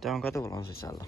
Tää on katuvalon sisällä.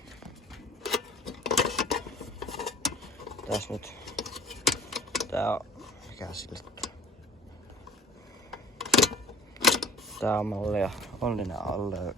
Tässä nyt. Tää on... Mikä sille? Tää on mallia Onninen alle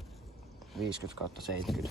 50/70.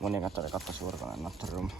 Monikattari kattasuurikoinen nattorum.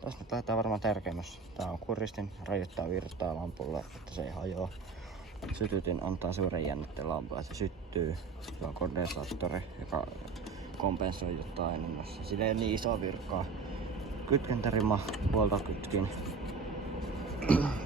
Tästä nyt lähdetään varmaan tärkeimmässä. Tää on kuristin, rajoittaa virtaa lampulla, että se ei hajoa. Sytytin antaa suuren jännitteen lampulla, että se syttyy. Se on kondensaattori, joka kompensoi jotain enemmän. Sillä ei ole niin iso virkkaa. Kytkenterima, huoltokytkin.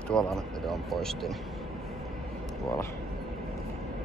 Tuolla on poistin. Tuolla.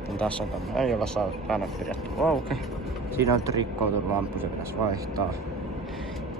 Ja tässä on tämmönen, jolla saa säännöt pidetty auki. Siinä on rikkoutunut lamppu, se pitäisi vaihtaa.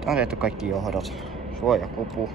Tää on tehty kaikki johdot. Suojakupu.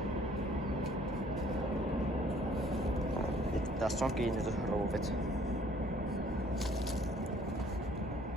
Tässä on kiinnitysruuvit.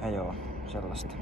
Ja joo, sellaista.